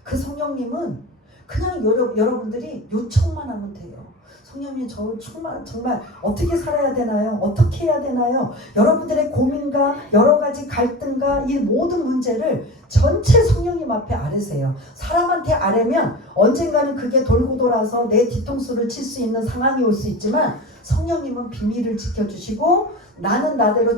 그 성령님은 그냥 여러분들이 요청만 하면 돼요. 성령님 저 정말 어떻게 살아야 되나요? 어떻게 해야 되나요? 여러분들의 고민과 여러 가지 갈등과 이 모든 문제를 전체 성령님 앞에 아뢰세요. 사람한테 아뢰면 언젠가는 그게 돌고 돌아서 내 뒤통수를 칠 수 있는 상황이 올 수 있지만 성령님은 비밀을 지켜주시고 나는 나대로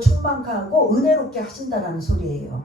충만하고 은혜롭게 하신다라는 소리예요.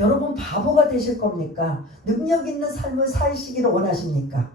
여러분 바보가 되실 겁니까? 능력 있는 삶을 사시기를 원하십니까?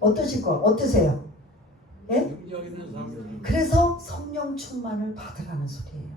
어떠세요? 예? 그래서 성령 충만을 받으라는 소리예요.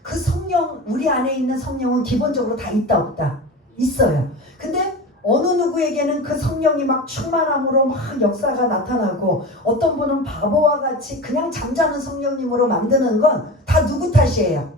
그 성령, 우리 안에 있는 성령은 기본적으로 다 있다 없다? 있어요. 근데 어느 누구에게는 그 성령이 막 충만함으로 막 역사가 나타나고 어떤 분은 바보와 같이 그냥 잠자는 성령님으로 만드는 건 다 누구 탓이에요?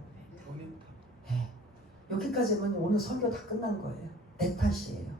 네. 여기까지면 오늘 설교 다 끝난 거예요. 내 탓이에요.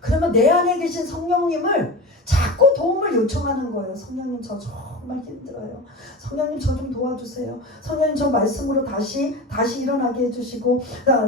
그러면 내 안에 계신 성령님을 자꾸 도움을 요청하는 거예요. 성령님 저 정말 힘들어요. 성령님 저 좀 도와주세요. 성령님 저 말씀으로 다시 일어나게 해주시고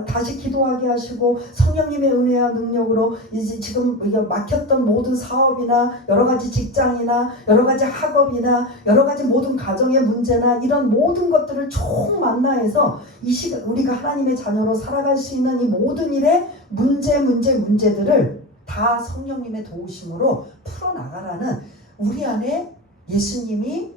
다시 기도하게 하시고 성령님의 은혜와 능력으로 이제 지금 막혔던 모든 사업이나 여러 가지 직장이나 여러 가지 학업이나 여러 가지 모든 가정의 문제나 이런 모든 것들을 총망라해서 이 시간 우리가 하나님의 자녀로 살아갈 수 있는 이 모든 일의 문제들을 다 성령님의 도우심으로 풀어나가라는, 우리 안에 예수님이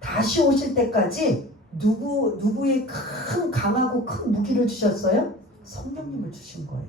다시 오실 때까지 누구의 큰 강하고 큰 무기를 주셨어요? 성령님을 주신 거예요.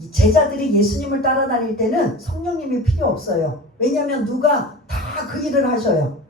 이 제자들이 예수님을 따라다닐 때는 성령님이 필요 없어요. 왜냐하면 누가 다 그 일을 하셔요.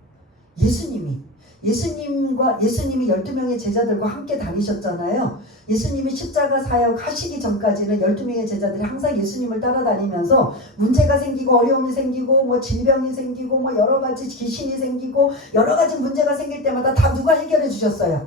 예수님이 12명의 제자들과 함께 다니셨잖아요. 예수님이 십자가 사역 하시기 전까지는 12명의 제자들이 항상 예수님을 따라다니면서 문제가 생기고 어려움이 생기고 뭐 질병이 생기고 뭐 여러 가지 귀신이 생기고 여러 가지 문제가 생길 때마다 다 누가 해결해 주셨어요?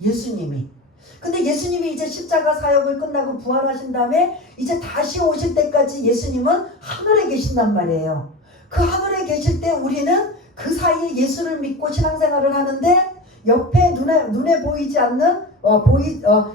예수님이. 근데 예수님이 이제 십자가 사역을 끝나고 부활하신 다음에 이제 다시 오실 때까지 예수님은 하늘에 계신단 말이에요. 그 하늘에 계실 때 우리는 그 사이에 예수를 믿고 신앙생활을 하는데 옆에 눈에 보이지 않는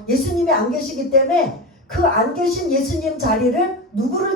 예수님이 안 계시기 때문에 그 안 계신 예수님 자리를 누구를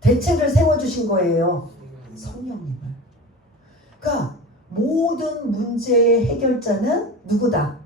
대체를 세워주신 거예요? 성령님을. 그러니까 모든 문제의 해결자는 누구다?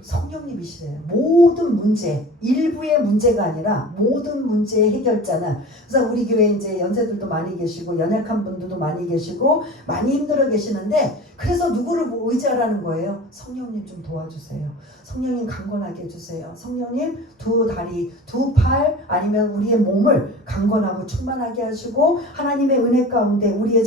성령님이시래요. 모든 문제, 일부의 문제가 아니라 모든 문제의 해결자는. 그래서 우리 교회에 이제 연세들도 많이 계시고 연약한 분들도 많이 계시고 많이 힘들어 계시는데 그래서 누구를 의지하라는 거예요? 성령님 좀 도와주세요. 성령님 강건하게 해주세요. 성령님 두 다리, 두 팔 아니면 우리의 몸을 강건하고 충만하게 하시고 하나님의 은혜 가운데 우리의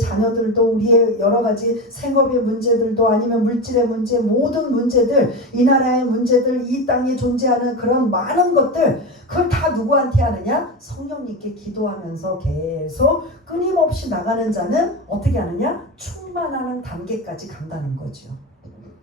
자녀들도 우리의 여러 가지 생업의 문제들도 아니면 물질의 문제 모든 문제들 이 나라의 문제들 이 땅에 존재하는 그런 많은 것들 그걸 다 누구한테 하느냐? 성령님께 기도하면서 계속 끊임없이 나가는 자는 어떻게 하느냐? 충만하는 단계까지 간다는 거죠.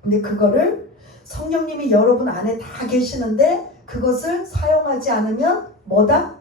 근데 그거를 성령님이 여러분 안에 다 계시는데 그것을 사용하지 않으면 뭐다?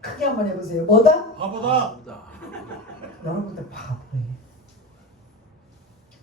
크게 한번 해보세요. 뭐다? 바보다. 여러분들 바보예요.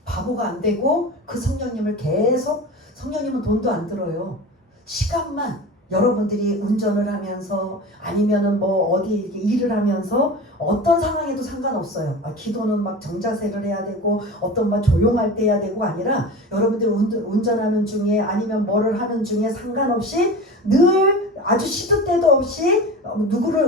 바보가 안 되고 그 성령님을 계속 성령님은 돈도 안 들어요. 시간만 여러분들이 운전을 하면서 아니면은 뭐 어디 일을 하면서 어떤 상황에도 상관없어요. 기도는 막 정자세를 해야 되고 어떤 막 조용할 때 해야 되고 아니라 여러분들 운전하는 중에 아니면 뭐를 하는 중에 상관없이 늘 아주 시도 때도 없이 누구를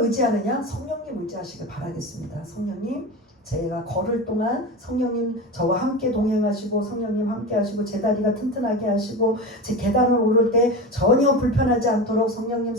의지하느냐? 성령님 의지하시길 바라겠습니다. 성령님 제가 걸을 동안 성령님 저와 함께 동행하시고 성령님 함께 하시고 제 다리가 튼튼하게 하시고 제 계단을 오를 때 전혀 불편하지 않도록 성령님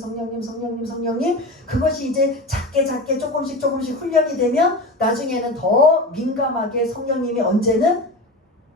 그것이 이제 작게 조금씩 훈련이 되면 나중에는 더 민감하게 성령님이 언제는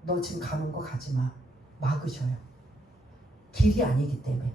너 지금 가는 거 가지마 막으셔요. 길이 아니기 때문에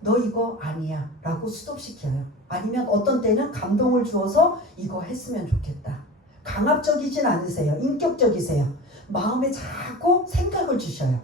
너 이거 아니야 라고 스톱시켜요. 아니면 어떤 때는 감동을 주어서 이거 했으면 좋겠다. 강압적이진 않으세요. 인격적이세요. 마음에 자꾸 생각을 주셔요.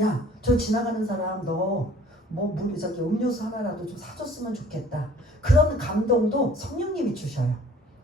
야, 저 지나가는 사람 너 뭐 저기 음료수 하나라도 좀 사줬으면 좋겠다. 그런 감동도 성령님이 주셔요.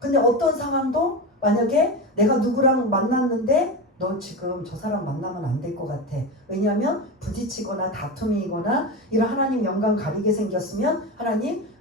근데 어떤 상황도 만약에 내가 누구랑 만났는데 너 지금 저 사람 만나면 안 될 것 같아. 왜냐하면 부딪히거나 다툼이거나 이런 하나님 영광 가리게 생겼으면 하나님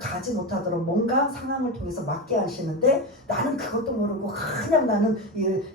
가지 못하도록 뭔가 상황을 통해서 막게 하시는데 나는 그것도 모르고 그냥 나는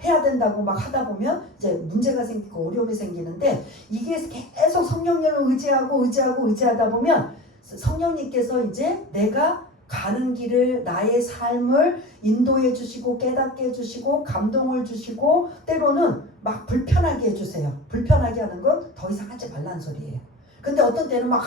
해야 된다고 막 하다 보면 이제 문제가 생기고 어려움이 생기는데 이게 계속 성령님을 의지하다 보면 성령님께서 이제 내가 가는 길을 나의 삶을 인도해 주시고 깨닫게 해주시고 감동을 주시고 때로는 막 불편하게 해주세요. 불편하게 하는 건 더 이상 하지 말라는 소리예요. 근데 어떤 때는 막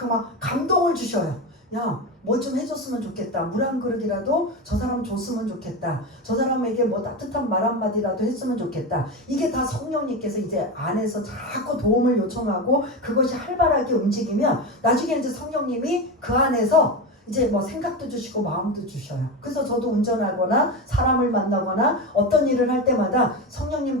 감동을 주셔요. 야, 뭐 좀 해줬으면 좋겠다. 물 한 그릇이라도 저 사람 줬으면 좋겠다. 저 사람에게 뭐 따뜻한 말 한마디라도 했으면 좋겠다. 이게 다 성령님께서 이제 안에서 자꾸 도움을 요청하고 그것이 활발하게 움직이면 나중에 이제 성령님이 그 안에서 이제 뭐 생각도 주시고 마음도 주셔요. 그래서 저도 운전하거나 사람을 만나거나 어떤 일을 할 때마다 성령님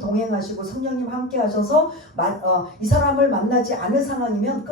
동행하시고 성령님 함께 하셔서 이 사람을 만나지 않을 상황이면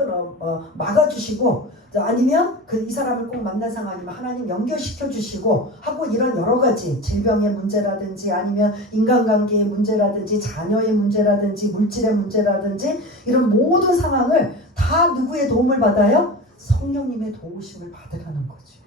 막아주시고 아니면 이 사람을 꼭 만날 상황이면 하나님 연결시켜 주시고 하고 이런 여러 가지 질병의 문제라든지 아니면 인간관계의 문제라든지 자녀의 문제라든지 물질의 문제라든지 이런 모든 상황을 다 누구의 도움을 받아요? 성령님의 도우심을 받으라는 거죠.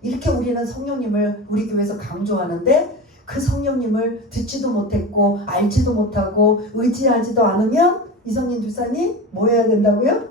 이렇게 우리는 성령님을 우리 교회에서 강조하는데 그 성령님을 듣지도 못했고 알지도 못하고 의지하지도 않으면 이성인 집사님 뭐 해야 된다고요?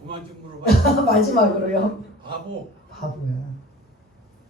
그만 좀 물어봐. 마지막으로요. 바보야.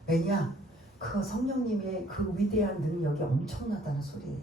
왜냐? 그 성령님의 그 위대한 능력이 엄청나다는 소리예요.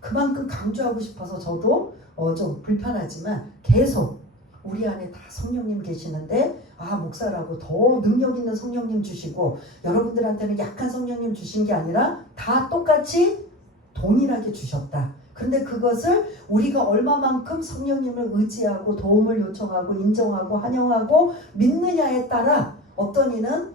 그만큼 강조하고 싶어서 저도 좀 불편하지만 계속 우리 안에 다 성령님 계시는데 목사라고 더 능력 있는 성령님 주시고 여러분들한테는 약한 성령님 주신 게 아니라 다 똑같이 동일하게 주셨다. 그런데 그것을 우리가 얼마만큼 성령님을 의지하고 도움을 요청하고 인정하고 환영하고 믿느냐에 따라 어떤 이는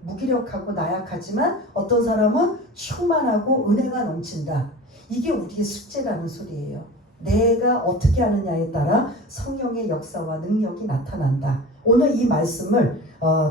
무기력하고 나약하지만 어떤 사람은 충만하고 은혜가 넘친다. 이게 우리의 숙제라는 소리예요. 내가 어떻게 하느냐에 따라 성령의 역사와 능력이 나타난다. 오늘 이 말씀을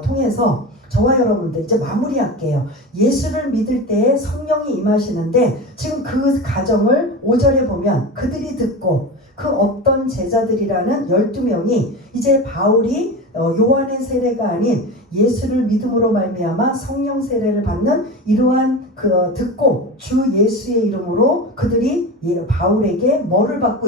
통해서 저와 여러분들 이제 마무리할게요. 예수를 믿을 때에 성령이 임하시는데 지금 그 가정을 5절에 보면 그들이 듣고 그 어떤 제자들이라는 12명이 이제 바울이 요한의 세례가 아닌 예수를 믿음으로 말미암아 성령 세례를 받는 이러한 듣고 주 예수의 이름으로 그들이 바울에게 뭐를 받고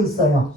있어요?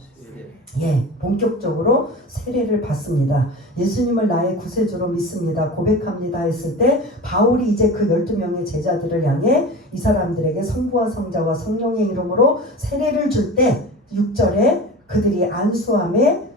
본격적으로 세례를 받습니다. 예수님을 나의 구세주로 믿습니다. 고백합니다 했을 때 바울이 이제 그 12명의 제자들을 향해 이 사람들에게 성부와 성자와 성령의 이름으로 세례를 줄 때 6절에 그들이 안수함에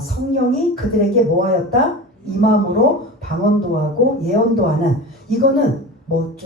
성령이 그들에게 뭐하였다? 임함으로 방언도 하고 예언도 하는, 이거는 뭐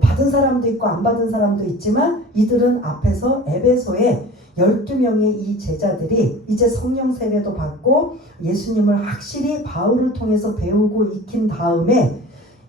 받은 사람도 있고 안 받은 사람도 있지만 이들은 앞에서 에베소에 12명의 이 제자들이 이제 성령 세례도 받고 예수님을 확실히 바울을 통해서 배우고 익힌 다음에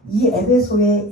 이 에베소에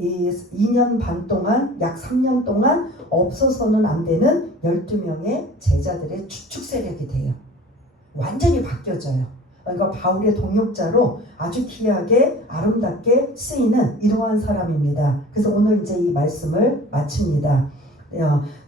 2년 반 동안, 약 3년 동안 없어서는 안 되는 12명의 제자들의 추측 세력이 돼요. 완전히 바뀌어져요. 그러니까 바울의 동역자로 아주 귀하게 아름답게 쓰이는 이러한 사람입니다. 그래서 오늘 이제 이 말씀을 마칩니다.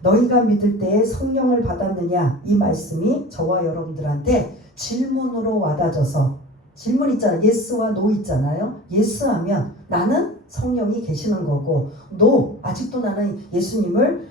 너희가 믿을 때에 성령을 받았느냐, 이 말씀이 저와 여러분들한테 질문으로 와닿아져서, 질문 있잖아요. 예스와 노 있잖아요. 예스 하면 나는 성령이 계시는 거고, 노 아직도 나는 예수님을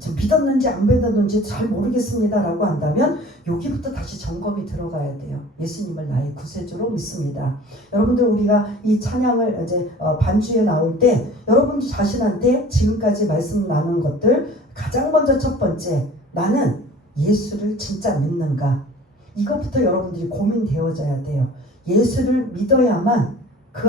좀 믿었는지 안 믿었는지 잘 모르겠습니다 라고 한다면 여기부터 다시 점검이 들어가야 돼요. 예수님을 나의 구세주로 믿습니다. 여러분들, 우리가 이 찬양을 이제 반주에 나올 때 여러분 자신한테 지금까지 말씀 나눈 것들, 가장 먼저 첫 번째, 나는 예수를 진짜 믿는가, 이것부터 여러분들이 고민되어져야 돼요. 예수를 믿어야만 그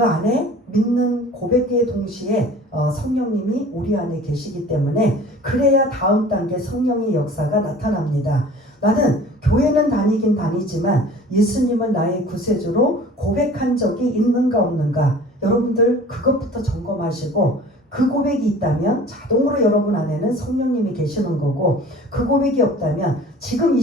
안에 믿는 고백의 동시에 성령님이 우리 안에 계시기 때문에, 그래야 다음 단계 성령의 역사가 나타납니다. 나는 교회는 다니긴 다니지만 예수님은 나의 구세주로 고백한 적이 있는가 없는가, 여러분들 그것부터 점검하시고, 그 고백이 있다면 자동으로 여러분 안에는 성령님이 계시는 거고, 그 고백이 없다면 지금 이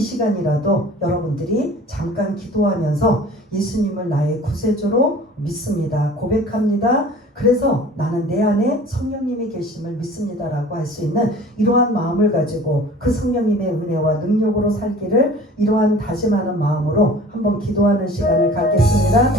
시간이라도 여러분들이 잠깐 기도하면서 예수님을 나의 구세주로 믿습니다, 고백합니다, 그래서 나는 내 안에 성령님이 계심을 믿습니다 라고 할 수 있는 이러한 마음을 가지고 그 성령님의 은혜와 능력으로 살기를, 이러한 다짐하는 마음으로 한번 기도하는 시간을 갖겠습니다.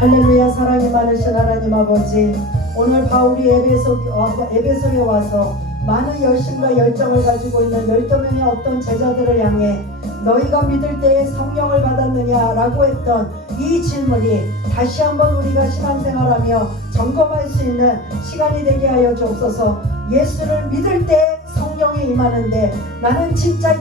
할렐루야. 사랑이 많으신 하나님 아버지, 오늘 바울이 에베소에 와서 많은 열심과 열정을 가지고 있는 12명의 어떤 제자들을 향해 너희가 믿을 때에 성령을 받았느냐 라고 했던 이 질문이 다시 한번 우리가 신앙생활하며 점검할 수 있는 시간이 되게 하여 주옵소서. 예수를 믿을 때 성령이 임하는데 나는 진짜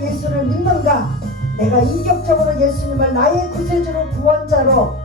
예수를 믿는가, 내가 인격적으로 예수님을 나의 구세주로 구원자로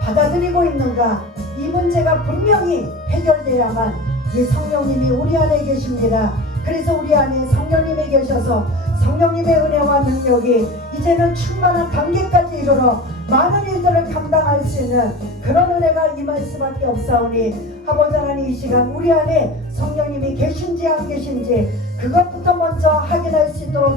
받아들이고 있는가, 이 문제가 분명히 해결돼야만 이 성령님이 우리 안에 계십니다. 그래서 우리 안에 성령님이 계셔서 성령님의 은혜와 능력이 이제는 충만한 단계까지 이르러 많은 일들을 감당할 수 있는 그런 은혜가 임할 수밖에 없사오니, 아버지 하나님, 이 시간 우리 안에 성령님이 계신지 안 계신지 그것부터 먼저 확인할 수 있도록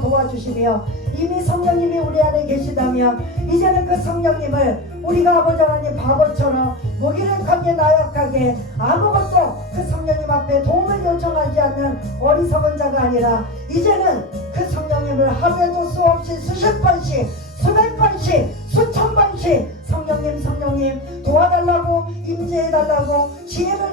도와주시며, 이미 성령님이 우리 안에 계시다면 이제는 그 성령님을 우리가 아버지 하나님 바보처럼 무기력하게 나약하게 아무것도 그 성령님 앞에 도움을 요청하지 않는 어리석은 자가 아니라, 이제는 그 성령님을 하루에도 수없이 수십 번씩 수백 번씩 수천 번씩 성령님 도와달라고, 임재해달라고, 지혜를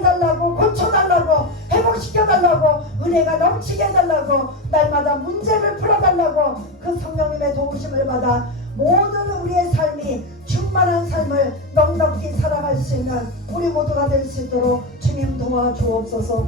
달라고, 고쳐달라고, 회복시켜달라고, 은혜가 넘치게 해달라고, 날마다 문제를 풀어달라고 그 성령님의 도우심을 받아 모든 우리의 삶이 충만한 삶을 넉넉히 살아갈 수 있는 우리 모두가 될 수 있도록 주님 도와주옵소서.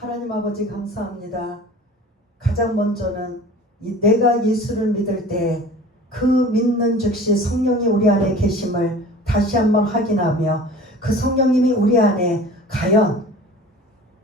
하나님 아버지, 감사합니다. 가장 먼저는 내가 예수를 믿을 때 그 믿는 즉시 성령이 우리 안에 계심을 다시 한번 확인하며, 그 성령님이 우리 안에 과연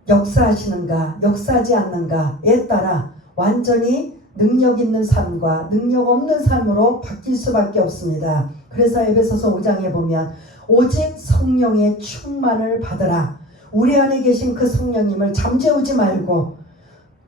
역사하시는가 역사하지 않는가에 따라 완전히 능력 있는 삶과 능력 없는 삶으로 바뀔 수밖에 없습니다. 그래서 에베소서 5장에 보면 오직 성령의 충만을 받으라, 우리 안에 계신 그 성령님을 잠재우지 말고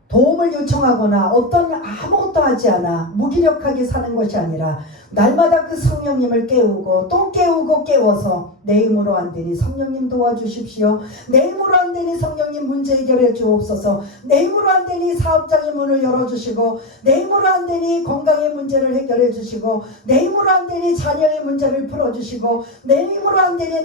도움을 요청하거나 어떤 아무것도 하지 않아 무기력하게 사는 것이 아니라 날마다 그 성령님을 깨우고 또 깨우고 깨워서 내 힘으로 안 되니 성령님 도와주십시오. 내 힘으로 안 되니 성령님 문제 해결해 주옵소서. 내 힘으로 안 되니 사업장의 문을 열어주시고, 내 힘으로 안 되니 건강의 문제를 해결해 주시고, 내 힘으로 안 되니 자녀의 문제를 풀어주시고, 내 힘으로 안 되니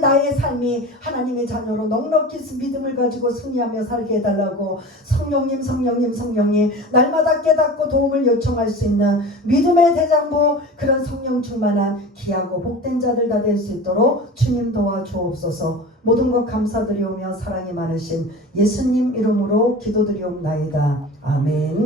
나의 삶이 하나님의 자녀로 넉넉히 믿음을 가지고 승리하며 살게 해달라고 성령님 성령님 성령님 날마다 깨닫고 도움을 요청할 수 있는 믿음의 대장부, 그런 성령 충만한 귀하고 복된 자들 다 될 수 있도록 주님 도와주옵소서. 모든 것 감사드리오며 사랑이 많으신 예수님 이름으로 기도드리옵나이다. 아멘.